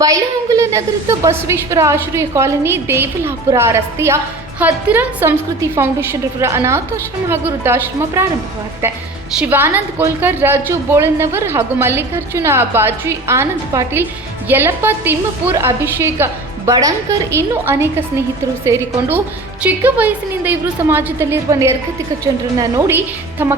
ಬೈಲಹೊಂಗಲ ನಗರದ ಬಸವೇಶ್ವರ ಆಶ್ರಯ ಕಾಲನಿ ದೇವಲಾಪುರ ರಸ್ತೆಯ ಹತ್ತಿರ ಸಂಸ್ಕೃತಿ ಫೌಂಡೇಶನ್ ರವರ ಅನಾಥಾಶ್ರಮ ಹಾಗೂ ವೃದ್ಧಾಶ್ರಮ ಪ್ರಾರಂಭವಾಗಿದೆ. ಶಿವಾನಂದ್ ಕೋಲ್ಕರ್, ರಾಜು ಬೋಳನ್ನವರ್ ಹಾಗೂ ಮಲ್ಲಿಕಾರ್ಜುನ ಬಾಜಿ, ಆನಂದ್ ಪಾಟೀಲ್, ಯಲ್ಲಪ್ಪ ತಿಮ್ಮಪುರ್, ಅಭಿಷೇಕ್ ಬಡಂಕರ್ ಇನ್ನೂ ಅನೇಕ ಸ್ನೇಹಿತರು ಸೇರಿಕೊಂಡು ಚಿಕ್ಕ ವಯಸ್ಸಿನಿಂದ ಇವರು ಸಮಾಜದಲ್ಲಿರುವ ನಿರ್ಗತಿಕ ಜನರನ್ನ ನೋಡಿ ತಮ್ಮ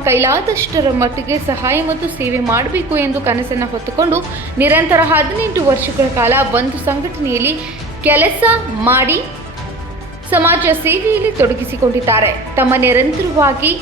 ಕೈಲಾದಷ್ಟರ ಮಟ್ಟಿಗೆ ಸಹಾಯ ಮತ್ತು ಸೇವೆ ಮಾಡಬೇಕು ಎಂದು ಕನಸನ್ನು ಹೊತ್ತುಕೊಂಡು ನಿರಂತರ 18 ವರ್ಷಗಳ ಕಾಲ ಒಂದು ಸಂಘಟನೆಯಲ್ಲಿ ಕೆಲಸ ಮಾಡಿ ಸಮಾಜ ಸೇವೆಯಲ್ಲಿ ತೊಡಗಿಸಿಕೊಂಡಿದ್ದಾರೆ. ತಮ್ಮ ನಿರಂತರವಾಗಿ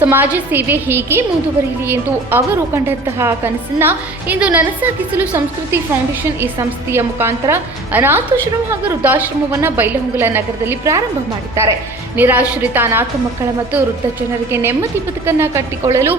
ಸಮಾಜ ಸೇವೆ ಹೀಗೆ ಮುಂದುವರಿಯಲಿ ಎಂದು ಅವರು ಕಂಡಂತಹ ಕನಸನ್ನು ಇಂದು ನನಸಾಗಿಸಲು ಸಂಸ್ಕೃತಿ ಫೌಂಡೇಶನ್ ಈ ಸಂಸ್ಥೆಯ ಮುಖಾಂತರ ಅನಾಥಾಶ್ರಮ ಹಾಗೂ ವೃದ್ಧಾಶ್ರಮವನ್ನು ಬೈಲಹೊಂಗಲ ನಗರದಲ್ಲಿ ಪ್ರಾರಂಭ ಮಾಡಿದ್ದಾರೆ. ನಿರಾಶ್ರಿತ ಅನಾಥ ಮಕ್ಕಳ ಮತ್ತು ವೃದ್ಧ ಜನರಿಗೆ ನೆಮ್ಮದಿ ಬದುಕನ್ನು ಕಟ್ಟಿಕೊಳ್ಳಲು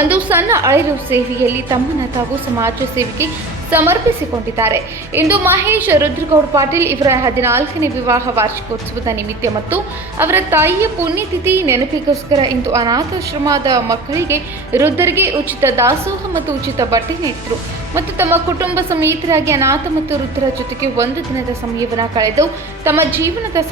ಒಂದು ಸಣ್ಣ ಅಳಿಲು ಸೇವೆಯಲ್ಲಿ ತಮ್ಮನ್ನು ತಾವು ಸಮಾಜ ಸೇವೆಗೆ ಸಮರ್ಪಿಸಿಕೊಂಡಿದ್ದಾರೆ. ಇಂದು ಮಹೇಶ್ ರುದ್ರಗೌಡ ಪಾಟೀಲ್ ಇವರ 14ನೇ ವಿವಾಹ ವಾರ್ಷಿಕೋತ್ಸವದ ನಿಮಿತ್ತ ಮತ್ತು ಅವರ ತಾಯಿಯ ಪುಣ್ಯತಿಥಿ ನೆನಪಿಗೋಸ್ಕರ ಇಂದು ಅನಾಥಾಶ್ರಮದ ಮಕ್ಕಳಿಗೆ ವೃದ್ಧರಿಗೆ ಉಚಿತ ದಾಸೋಹ ಮತ್ತು ಉಚಿತ ಬಟ್ಟೆ ನೀಡಿದರು ಮತ್ತು ತಮ್ಮ ಕುಟುಂಬ ಸಮೇತರಾಗಿ ಅನಾಥ ಮತ್ತು ವೃದ್ಧರ ಜೊತೆಗೆ ಒಂದು ದಿನದ ಸಮಯವನ್ನು ಕಳೆದು ತಮ್ಮ ಜೀವನದ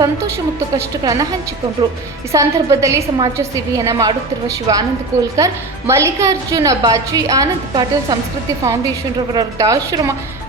ಸಂತೋಷ ಮತ್ತು ಕಷ್ಟಗಳನ್ನು ಹಂಚಿಕೊಂಡರು. ಈ ಸಂದರ್ಭದಲ್ಲಿ ಸಮಾಜ ಸೇವೆಯನ್ನು ಮಾಡುತ್ತಿರುವ ಶಿವಾನಂದ್ ಕೋಲ್ಕರ್, ಮಲ್ಲಿಕಾರ್ಜುನ ಬಾಜಿ, ಆನಂದ್ ಪಾಟೀಲ್, ಸಂಸ್ಕೃತಿ ಫೌಂಡೇಶನ್ ರವರ ವೃದ್ಧಾಶ್ರಮ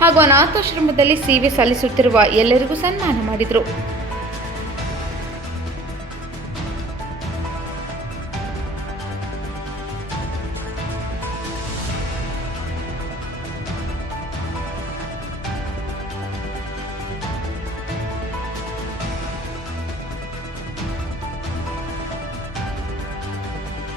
ಹಾಗೂ ಅನಾಥಾಶ್ರಮದಲ್ಲಿ ಸೇವೆ ಸಲ್ಲಿಸುತ್ತಿರುವ ಎಲ್ಲರಿಗೂ ಸನ್ಮಾನ ಮಾಡಿದರು.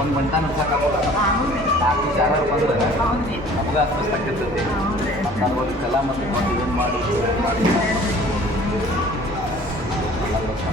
ಒಂದು ಗಂಟೆ ನಡ್ಸೋಕ್ಕಾಗಲ್ಲ. 4 ಜನರು ಬಂದರೆ ನಮ್ಗೆ ಅಷ್ಟು ತಕ್ಕಿರ್ತೈತಿ. ಮತ್ತು ಅದ್ರಲ್ಲಿ ಕಲಾ ಮತ್ತು ಇದನ್ನು ಮಾಡಿ ಎಲ್ಲ ವರ್ಷ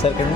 ಸರ್ ಕಡೆ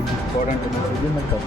ಇಂಪಾರ್ಟೆಂಟ್ ಸುದ್ದಿ ಮಾಡ್ತಾರೆ.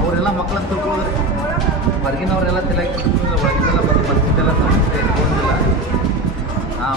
ಅವರೆಲ್ಲ ಮಕ್ಕಳನ್ನ ತಿಳ್ಕೊಳ್ಳೋದ್ರಿ, ಹೊರಗಿನವರೆಲ್ಲ ತಲೆ ಒಳಗಿನೆಲ್ಲ ಬರೋ ಪರಿಸ್ಥಿತಿ ಸಮಸ್ಯೆ ಇಟ್ಕೊಂಡಿಲ್ಲ.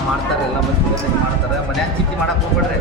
ಮಾಡ್ತಾರೆ ಎಲ್ಲ ಮಂದಿ ಮಾಡ್ತಾರೆ. ಮನ್ಯಾಗ ಚಿಕ್ಕಿ ಮಾಡಕ್ಕೆ ಹೋಗ್ಬೇಡ್ರಿ.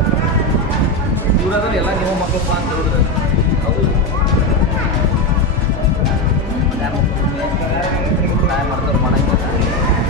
ಇವ್ರಾದ್ರೆ ಎಲ್ಲ ನೀವು ಮಕ್ಕಳಪ್ಪ ಅಂತ ಹೇಳಿದ್ರೆ ಹೌದು ಮನ್ಯಾಗ ಸಹಾಯ ಮಾಡ್ತಾರೆ, ಮಾಡಂಗಿಲ್ಲ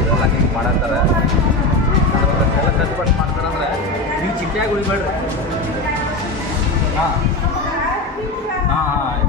ಇವರೆಲ್ಲ ಹಿಂಗೆ ಮಾಡತ್ತಾರೆ. ಎಲ್ಲ ಕಷ್ಟಪಟ್ಟು ಮಾಡ್ತಾರಂದ್ರೆ ನೀವು ಚಿಂತೆಯಾಗಿ ಉಳಿಬೇಡ್ರಿ. ಹಾಂ ಹಾಂ ಹಾಂ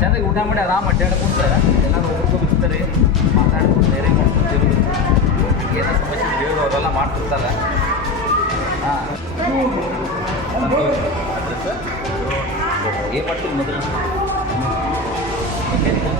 ಚೆನ್ನಾಗಿ ಊಟ ಮಾಡಿ ಆರಾಮ್ ಅಡ್ಡಾಡ್ಕೊಂತ ಎಲ್ಲರೂ ಒಬ್ರಿಗೂ ಬಿಡ್ತಾರೆ, ಮಾತಾಡ್ಕೊಂಡು ಬೇರೆ ಮಾಡ್ಕೊತಿರೋದು. ಏನೋ ಸಮಸ್ಯೆ ಹೇಳೋದು ಅವರೆಲ್ಲ ಮಾಡ್ತಿರ್ತಾರೆ. ಹಾಂ ಅಡ್ರೆಸ್ ಏನು ಮಾಡ್ತೀವಿ ಮೊದಲು ಮೆಕ್ಯಾನಿಕಲ್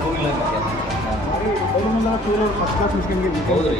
ಟೂ ವೀಲರ್ ಹೌದು ರೀ.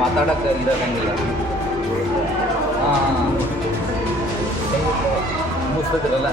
ಮಾತಾಡೋಕ್ಕೆ ಇರೋದಂಗಿಲ್ಲ. ಹಾಂ ಮುಗಿಸ್ತಿದ್ರಲ್ಲ.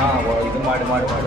ಹಾಂ ಇದು ಮಾಡಿ ಮಾಡಿ ಮಾಡಿ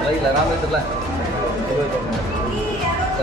ಅಲ್ಲ ಇಲ್ಲ ಆರಾಮೈತಲ್ಲ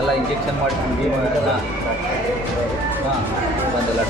ಎಲ್ಲ ಇಂಜೆಕ್ಷನ್ ಮಾಡಿ ಹಾಂ ಬಂದಿಲ್ಲ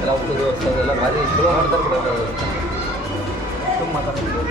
ಎಲ್ಲ ಔಷಧಿ ಎಲ್ಲ ಭಾರಿ ಚಲೋ ಮಾಡ್ತಾರೆ. ತುಂಬ ಮಾತಾಡ್ತಿದ್ರು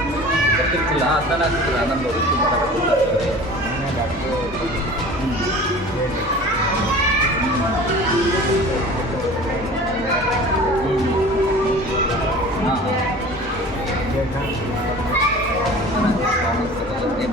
ಗೊತ್ತಿರ್ತಿಲ್ಲ ಅರ್ಥನ ಆಗ್ತಿಲ್ಲ ನಮ್ಮದು ರಿಸೀವ್ ಮಾಡೋಕ್ಕೆ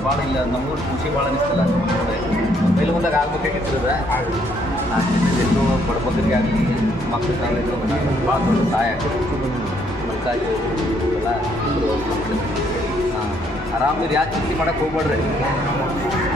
ಭಾಳ ಇಲ್ಲ ನಮಗೂ ಖುಷಿ ಭಾಳ ಅನಿಸ್ತಲ್ಲ. ಮೇಲೆ ಮುಂದಾಗ ಆಗ್ಬೇಕಾಗಿರ್ತದೆ. ಎಲ್ಲರೂ ಬಡಬಗ್ಗರಿಗೆ ಆಗಲಿ ಮಕ್ಕಳು ಕಾಲೇಜು ಭಾಳ ದೊಡ್ಡ ಸಹಾಯ ಆಗ್ತದೆ. ಅದಕ್ಕಾಗಿ ಎಲ್ಲ ಆರಾಮಿರಿ, ಯಾಕೆ ಚಿಂತೆ ಮಾಡೋಕ್ಕೆ ಹೋಗ್ಬೇಡ್ರಿ.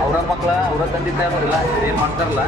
ಅವರ ಮಕ್ಕಳ ಅವರ ತಂದೆ ತಾಯಿಲ್ಲ ಏನು ಮಾಡ್ತಾರಲ್ಲ.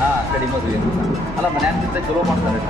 ಹಾಂ ಕಡಿಮೆ ಮದುವೆ ಅಲ್ಲ ಮನ್ಯಾಗಿಂತ ಚಲೋ ಮಾಡ್ತಾರೆ.